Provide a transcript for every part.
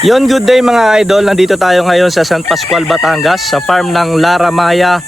Yon, good day mga idol. Nandito tayo ngayon sa San Pascual, Batangas, sa farm ng Laramaya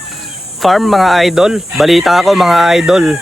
Farm mga idol. Balita ko mga idol,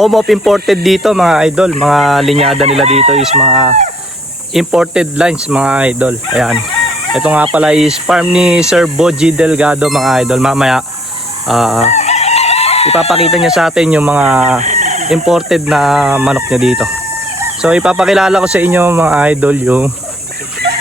home of imported dito mga idol. Mga linyada nila dito is mga imported lines mga idol. Ayan. Ito nga pala is farm ni Sir Boji Delgado mga idol. Mamaya ipapakita niya sa atin yung mga imported na manok niya dito. So ipapakilala ko sa inyo mga idol yung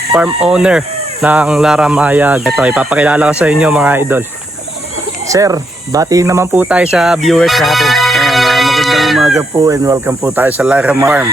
farm owner ng Laramaya. Ito, ipapakilala ko sa inyo mga idol. Sir, batiin naman po tayo sa viewers natin. Magandang umaga po and welcome po tayo sa Laramaya Farm.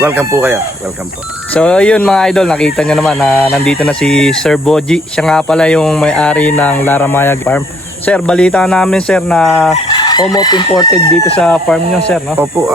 Welcome po kayo. Welcome po. So yun mga idol, nakita nyo naman na nandito na si Sir Boji. Siya nga pala yung may-ari ng Laramaya Farm. Sir, balita namin sir na home of imported dito sa farm nyo sir, no? Opo,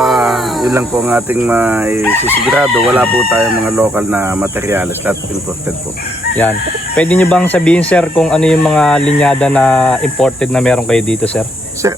yun lang po ang ating masisigurado. Wala po tayong mga local na materyales. Lahat po imported po. Yan. Pwede nyo bang sabihin sir kung ano yung mga linyada na imported na meron kayo dito sir? Sir,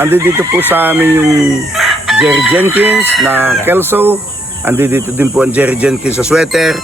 andi dito po sa amin yung Jerry Jenkins na Kelso. Andi dito din po ang Jerry Jenkins sa sweater.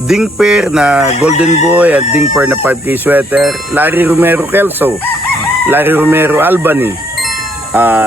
Dingper na Golden Boy at Dingper na 5K sweater. Larry Romero Kelso. Larry Romero Albany.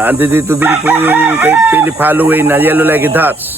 Andi dito din po yung kay Philip Holloway na Yellow-Legged Hats.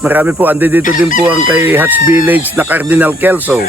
Marami po. Andi dito din po ang kay Hats Village na Cardinal Kelso.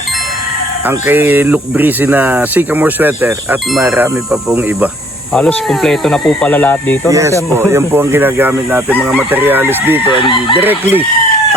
Ang kay Luke Breezy na Sycamore Sweater. At marami pa pong iba. Halos kumpleto na po pala lahat dito. Yes no, po. Yan po ang ginagamit natin mga materials dito. And directly,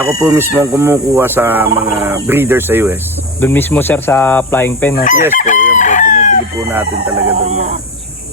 ako po mismo ang kumukuha sa mga breeders sa US. Doon mismo sir sa flying pen. No? Yes po. Yan po. Binibili po natin talaga doon yan.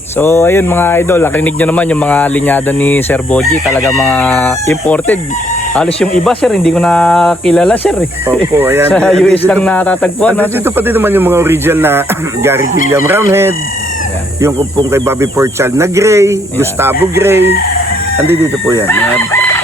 So ayun mga idol, narinig nyo naman yung mga linyada ni Sir Boji. Talaga mga imported. Halos yung iba sir, hindi ko nakilala sir. Opo, ayan. Sa US lang natatagpuan. No? Dito pati naman yung mga original na Gary William Roundhead. Yung pong kay Bobby Porchal na Gray, Gustavo Gray. Andi dito po yan.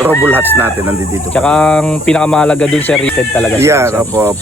Robble hats natin andi dito. Tsaka ang pinakamahalaga dun sir, rated talaga. Yeah, opo.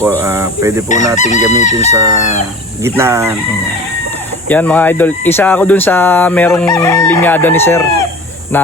Pwede po natin gamitin sa gitnaan. Yan mga idol, isa ako dun sa merong linyada ni sir na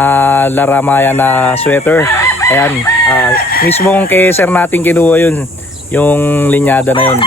Laramaya na sweater. Ayan, mismo kay sir natin kinuha yun, yung linyada na yun.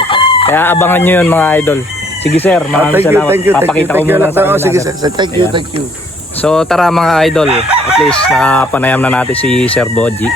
Kaya abangan nyo yun mga idol. Sige sir, maraming salamat. Papakita ko muna sa kanila. Sige sir, thank you. So tara mga idol, at least nakapanayam na natin si Sir Boji.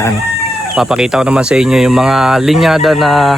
Ayan, papakita ko naman sa inyo yung mga linyada na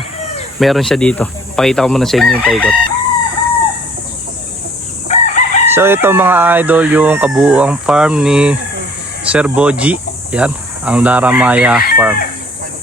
meron siya dito. Pakita ko muna sa inyo yung paikot. So ito mga idol yung kabuuang farm ni Sir Boji. Yan, ang Laramaya Farm.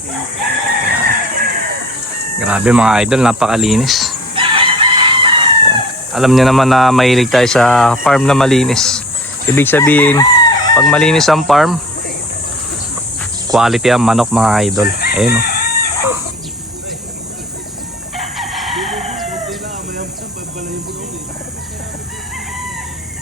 Yan. Grabe mga idol, napakalinis. Yan. Alam niyo naman na mahilig tayo sa farm na malinis. Ibig sabihin, pag malinis ang farm, quality ang manok mga idol. Ayun o.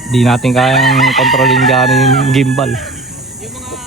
Di natin kayang kontrolin gano'n yung gimbal.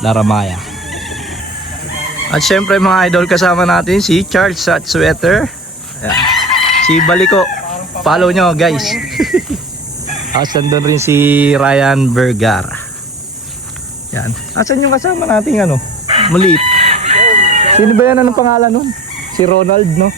Laramaya. At syempre mga idol, kasama natin si Charles at Sweater. Ayan. Si Baliko. Follow nyo guys. At nandun rin si Ryan Vergara. Yan. Asan yung kasama natin ano? Maliit. Sino ba yan? Anong pangalan nun? Si Ronald no?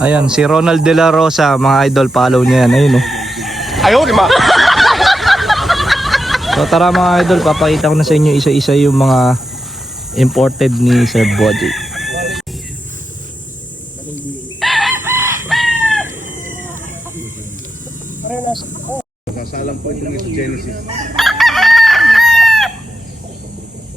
Ayan, si Ronald De La Rosa. Mga idol, follow nyo yan. Ayun no? Ayaw, di ma! So tara mga idol, papakita ko na sa inyo isa-isa yung mga imported ni Sir Boji. Sasalang po itong sa Genesis.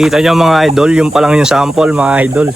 Kita nyo mga idol, yung pa lang yung sample mga idol.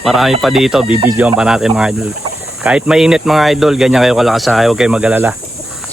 Marami pa dito, bibidyoan pa natin mga idol. Kahit mainit mga idol, ganyan kayo kalakas sa huwag kayo mag-alala.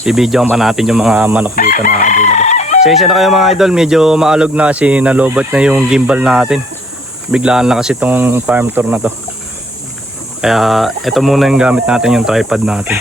Bibidyoan pa natin yung mga manok dito na available. Sensya na kayo mga idol, medyo maalog na kasi nalobot na yung gimbal natin. Biglaan na kasi itong farm tour na to. Kaya ito muna yung gamit natin, yung tripod natin.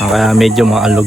Kaya medyo maalog.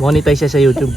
Monetize siya sa YouTube.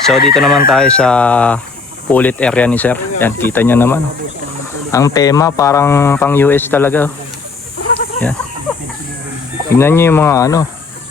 So dito naman tayo sa pulit area ni sir. Yan, kita nyo naman. Ang tema parang pang US talaga. Yan. Tingnan nyo yung mga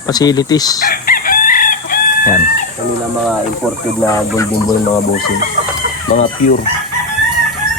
facilities. Yan. Kanina mga imported na golden boy mga bossing. Mga pure.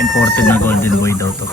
Imported na golden boy daw to.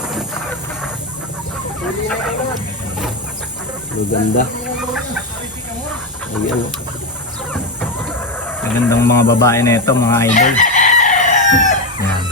Maganda. Ayan. Magandang mga babae na ito, mga idol. Yan.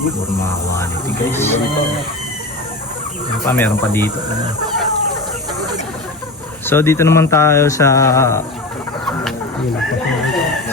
Puro mga quality guys. Yan pa, meron pa dito. So dito naman tayo sa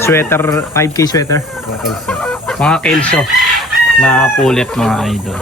sweater, 5K sweater. Mga kelso na pulit mga idol.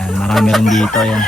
Yan, marami rin dito yan.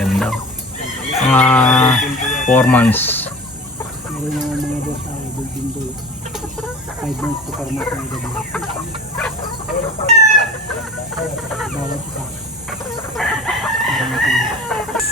Ganda. Mga 4 months.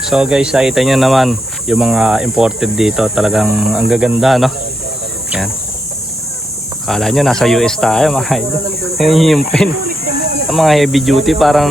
So guys, nakita nyo naman yung mga imported dito. Talagang ang gaganda, no? Yan. Akala nyo nasa US tayo mga idol. Yung pen. Ang mga heavy duty parang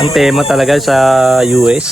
ang tema talaga sa US.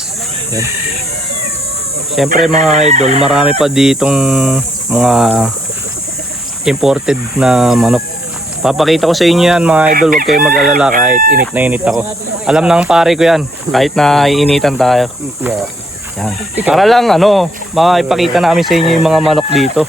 Yan. Siyempre mga idol, marami pa ditong mga imported na manok. Papakita ko sa inyo yan mga idol, huwag kayong mag-alala kahit init na init ako. Alam ng pare ko yan, kahit na iinitan tayo. Yan. Para lang makipakita namin sa inyo yung mga manok dito.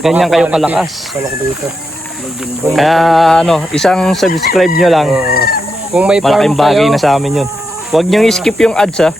Ganyan kayo kalakas. Kaya isang subscribe nyo lang. Kung may Malaking bagay na sa amin yun. Huwag nyo i-skip yung ads ha.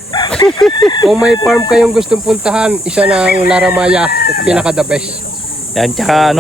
Kung may farm kayong gustong puntahan, isa na ang Laramaya at pinaka the best. Yan, tsaka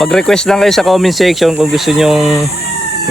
mag-request lang kayo sa comment section kung gusto nyong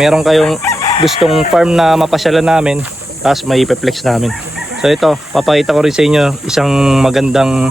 meron kayong gustong farm na mapasyalan namin, tapos may ipeplex namin. So ito, papakita ko rin sa inyo isang magandang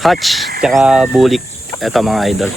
hatch tsaka bulik. Ito mga idol.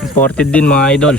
Imported din mga idol.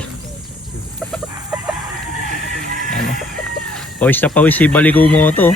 Pawis na pawis si baligo mo to.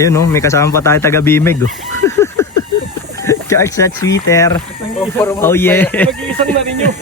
Ayun may kasama pa tayo taga Bimeg Charge that sweater. Oh yeah. Mag-iisang na rin yun.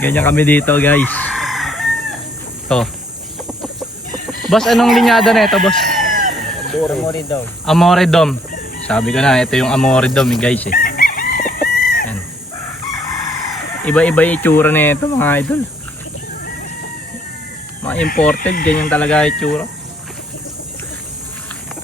Ganyan kami dito guys. To. Boss, anong linyada na ito boss? Amoridom. Amoridom. Sabi ko na, ito yung Amoridom guys eh. Yan. Iba-iba yung itsura na ito mga idol. Mga imported, ganyan talaga yung itsura.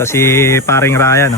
Kasi paring Raya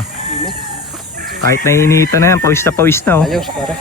kahit nainitan na yan, pawis na Ayos, para.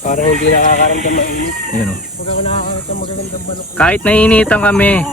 Parang hindi nakakaramdam ng init. Ayun Pag ako nakakaramdam magagandang manok. Kahit nainitan kami,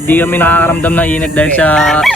hindi kami nakakaramdam ng init dahil sa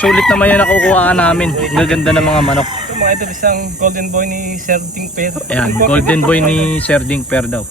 sulit naman yung nakukuha namin. Ang gaganda ng mga manok. Ito mga idol, isang golden boy ni Sir Ding Per. Ayan, golden boy ni Sir Ding Per daw.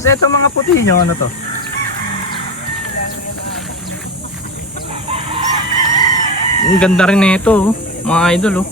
Boss, eto mga puti nyo, ano to? Ang ganda rin nito, oh. Mga idol, oh.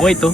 Wait, oh.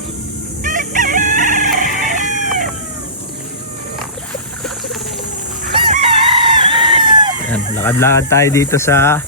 Yan, lakad-lakad tayo dito sa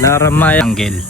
Laramay Angle.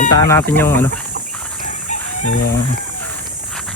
Puntahan natin yung ano, yung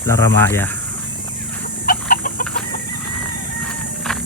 Laramaya.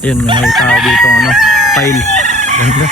Yun, may tao dito ano, file. Ganda.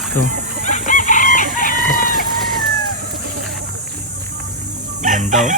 Ito. Ganda, oh.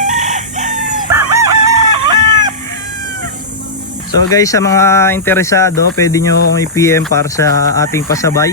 So guys, sa mga interesado, pwede nyo akong i-PM para sa ating pasabay.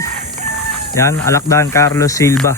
Yan, Alakdan Carlos Silva.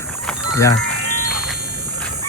Yan.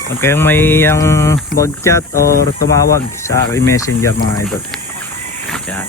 Huwag kayong may mag-chat or tumawag sa aking messenger mga idol. Yan.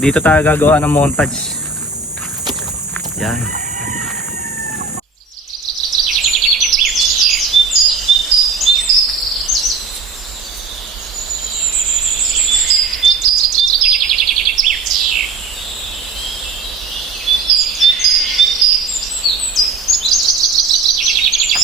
Dito tayo gagawa ng montage. Yan.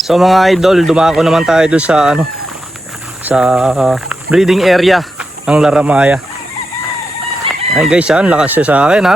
So mga idol, dumako naman tayo doon sa ano, sa breeding area ng Laramaya. Ay guys, yan, lakas siya sa akin ha.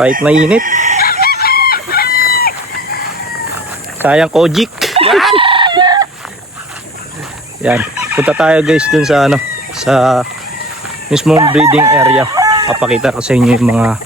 Kahit mainit. Sayang Kojik. Yan, punta tayo guys dun sa ano, sa mismong breeding area. Papakita ko sa inyo yung mga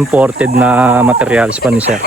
imported na materials pa ni Sir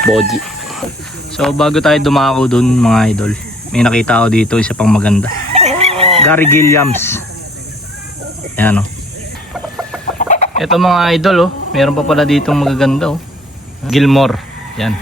Boji. So bago tayo dumako dun mga idol, may nakita ako dito isa pang maganda. Gary Gilliams. Ayan o. Ito mga idol oh, meron pa pala ditong magaganda oh. Gilmore. Yan.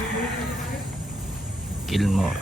Gilmore.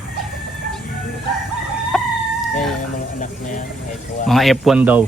Mga F1 daw.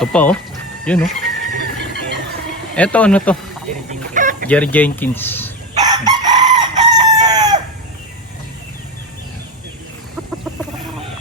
Ito pa oh. Yun oh. Ito ano to? Jerry Jenkins.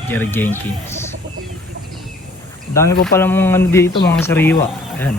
Jerry Jenkins. Dami ko pala mga ano dito, mga sariwa. Ayan.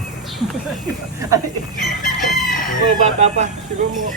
Oh, bata pa. Siguro mo.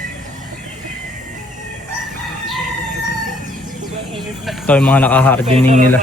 Ito yung mga naka-hardening nila.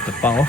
Ito pa oh.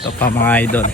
Ito pa mga idol.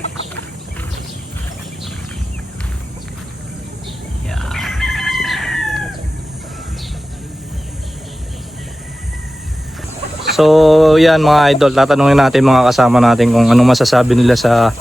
Yeah. So yan mga idol, tatanungin natin mga kasama natin kung anong masasabi nila sa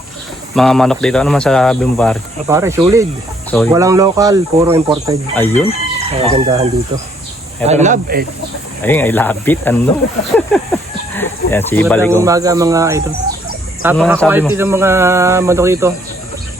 mga manok dito. Ano masasabi mo pare? Pare, solid. Solid. Walang local, puro imported. Ayun. Ang kagandahan dito. Ito I naman. love it. Ayun, I love it. Ano? Yan si Baligong. Umaga mga idol. Ano masasabi mo? Napaka-quality ng mga manok dito.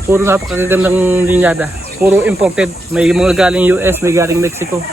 Puro napakagandang linyada. Puro imported. May mga galing US, may galing Mexico.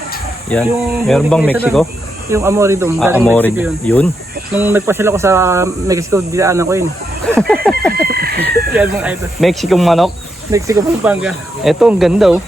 Yan. Yung Meron bang Mexico? Yung Amoridom, galing Amorin. Mexico yun. Yun. Nung nagpasyal ako sa Mexico, dinaanan ko yun. Yan mga idol. Mexicong manok. Mexico, Pampanga. Ito ang ganda oh.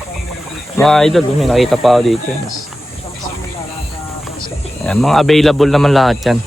Mga idol, may nakita pa ako dito. Yan, mga available naman lahat yan.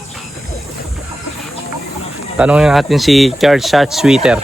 Tanungin natin si Charles Shot Sweater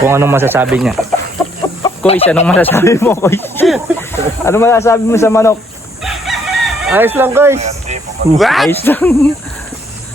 kung anong masasabi niya. Koy, anong masasabi mo, Koy? Ano masasabi mo sa manok? Ayos lang guys. Ayos lang.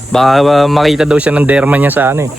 Baka makita daw siya ng derma niya sa ano eh.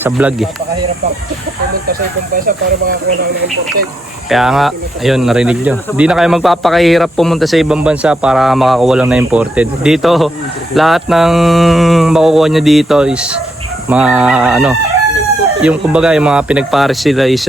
Sa vlog eh. Napakahirap pa pumunta sa ibang bansa para makakuha ng imported. Kaya nga, ayun, narinig nyo. Hindi na kayo magpapakahirap pumunta sa ibang bansa para makakuha lang na imported. Dito, lahat ng makukuha nyo dito is mga ano, yung kumbaga yung mga pinagpares sila is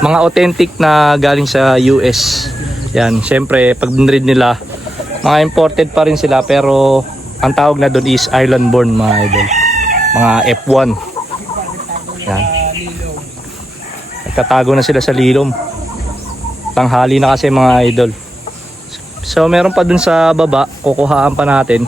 mga authentic na galing sa US. Yan, syempre pag dinread nila, Mga imported pa rin sila pero ang tawag na doon is island born mga idol. Mga F1. Yan. Nagtatago na sila sa lilom. Tanghali na kasi mga idol. So meron pa dun sa baba, kukuhaan pa natin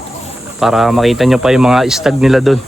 para makita nyo pa yung mga stag nila dun.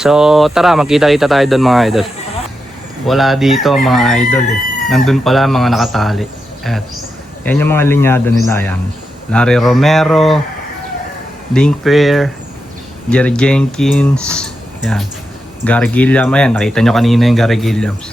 So tara, magkita-kita tayo dun mga idol. Wala dito mga idol eh. Nandun pala mga nakatali. At yan yung mga linyado nila yan. Larry Romero, Ding Fair, Jerry Jenkins, yan. Gary Gilliam, ayan, nakita nyo kanina yung Gary Gilliams.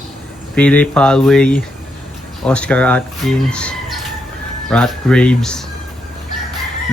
Philip Holloway, Oscar Atkins, Rat Graves,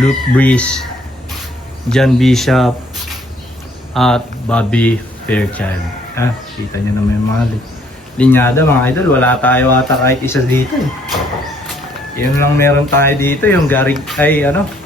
Luke Breeze, John Bishop, at Bobby Fairchild. Kita nyo naman yung mga linyada mga idol. Wala tayo ata kahit isa dito eh. Yun lang meron tayo dito, yung Gary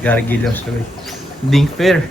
Gilliams tuloy. Ding Fair.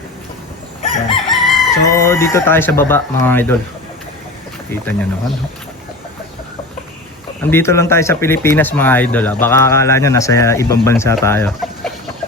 Yan. So dito tayo sa baba mga idol. Kita nyo naman. Andito lang tayo sa Pilipinas mga idol. Baka akala nyo nasa ibang bansa tayo.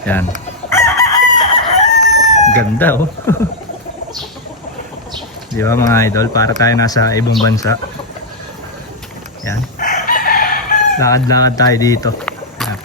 Yan. Ganda oh. Di ba mga idol? Para tayo nasa ibang bansa. Yan. Lakad-lakad tayo dito. Yan.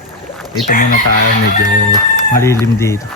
Dito muna tayo, medyo malilim dito.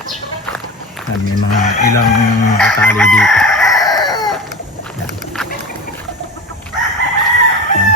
Yan, may mga ilang tali dito. Yan. Yan.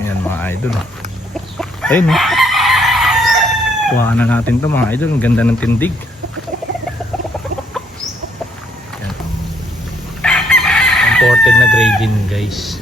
Yan mga idol. Ayun oh. Kuha na natin to mga idol. Ang ganda ng tindig. Yan. Imported na grading guys.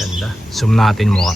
Ganda. Zoom natin mo.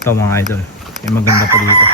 Ito mga idol. May maganda pa dito.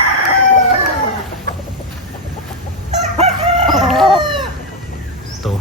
Ito.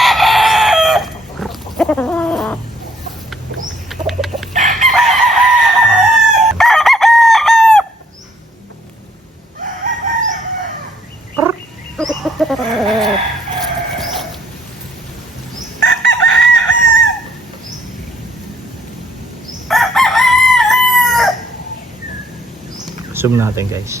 Zoom natin guys.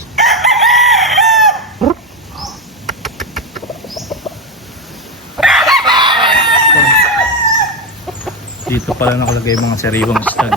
Dito pala nakalagay mga sariwang stag.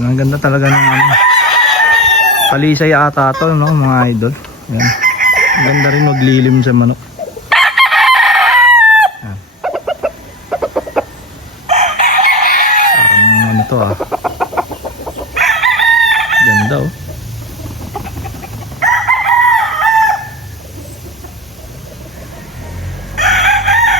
Ang ganda talaga ng ano. Palisay ata to no mga idol. Yan. Ang ganda rin maglilim sa manok. Yan. Parang ano to ah. Ganda oh.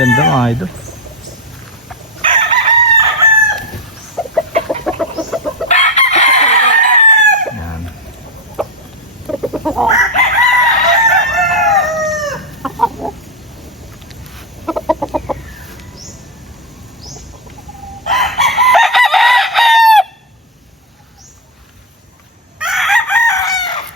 Ganda mga idol.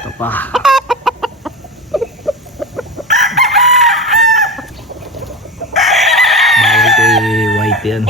Ito pa. Bawal kay white yan.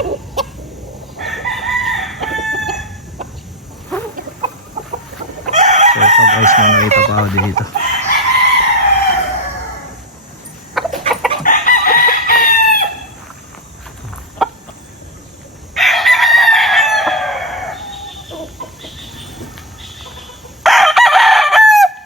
So ito guys, mga nakita pa ako dito.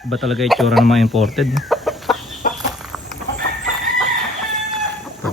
Iba talaga itsura ng mga imported, no? Ito,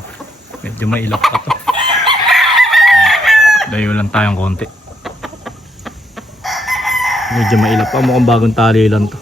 medyo mailap pa to. Dayo lang tayong konti. Medyo mailap pa, mukhang bagong tali lang to.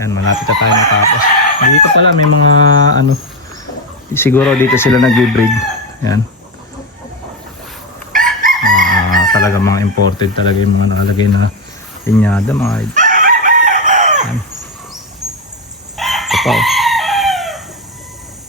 Yan, malapit na tayo matapos. Dito pala may mga ano, siguro dito sila nag-breed. Yan. Talaga mga imported talaga yung mga nakalagay na linyada, mga yan. Ito pa, oh.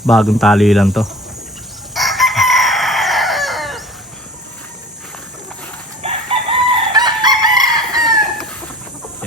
Bagong tali lang to.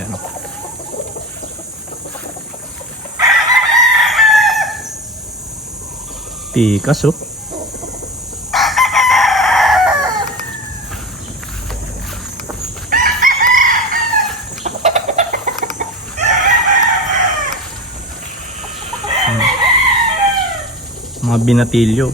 Yan. Tikas, oh. Mga binatilyo.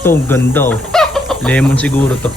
Ito, ang ganda, oh. Lemon siguro to.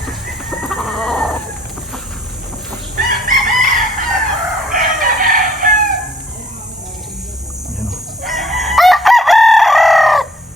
Ayan, oh.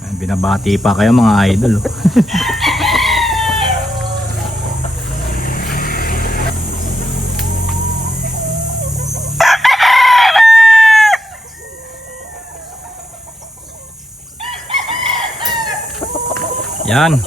Ayan, binabati pa kayo mga idol, oh. Yan.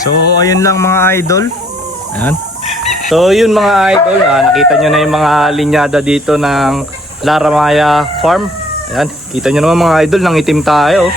So ayun lang mga idol. Ayan. So yun mga idol, nakita nyo na yung mga linyada dito ng Laramaya Farm. Ayan, kita nyo naman mga idol, nang itim tayo.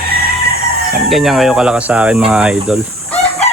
Ayan, ganyan kayo kalakas sa akin mga idol.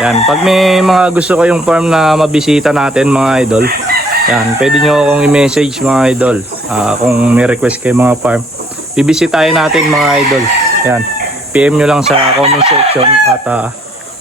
Yan, pag may mga gusto kayong farm na mabisita natin mga idol, yan, pwede nyo akong i-message mga idol. Kung may request kayo mga farm, bibisitahin natin mga idol. Yan, PM nyo lang sa comment section. At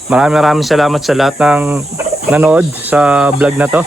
maraming salamat sa lahat ng nanood sa vlog na to.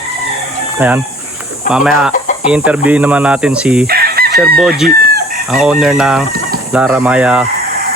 Ayan, mamaya i-interview naman natin si Sir Boji, ang owner ng Laramaya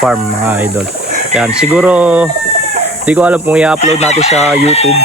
Farm mga idol. Yan, siguro di ko alam kung i-upload natin sa YouTube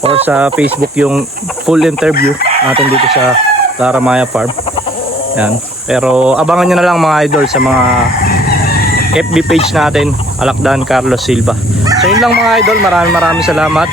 or sa Facebook yung full interview natin dito sa Laramaya Farm. Yan, pero abangan nyo na lang mga idol sa mga FB page natin, Alakdan Carlos Silva. So yun lang mga idol, maraming salamat.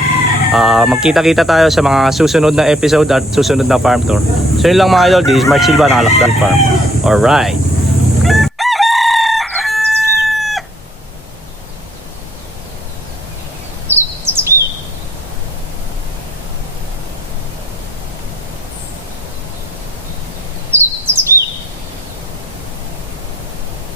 Magkita-kita tayo sa mga susunod na episode at susunod na farm tour. So yun lang mga idol, this is Mark Silva ng Alakdan Farm. Alright.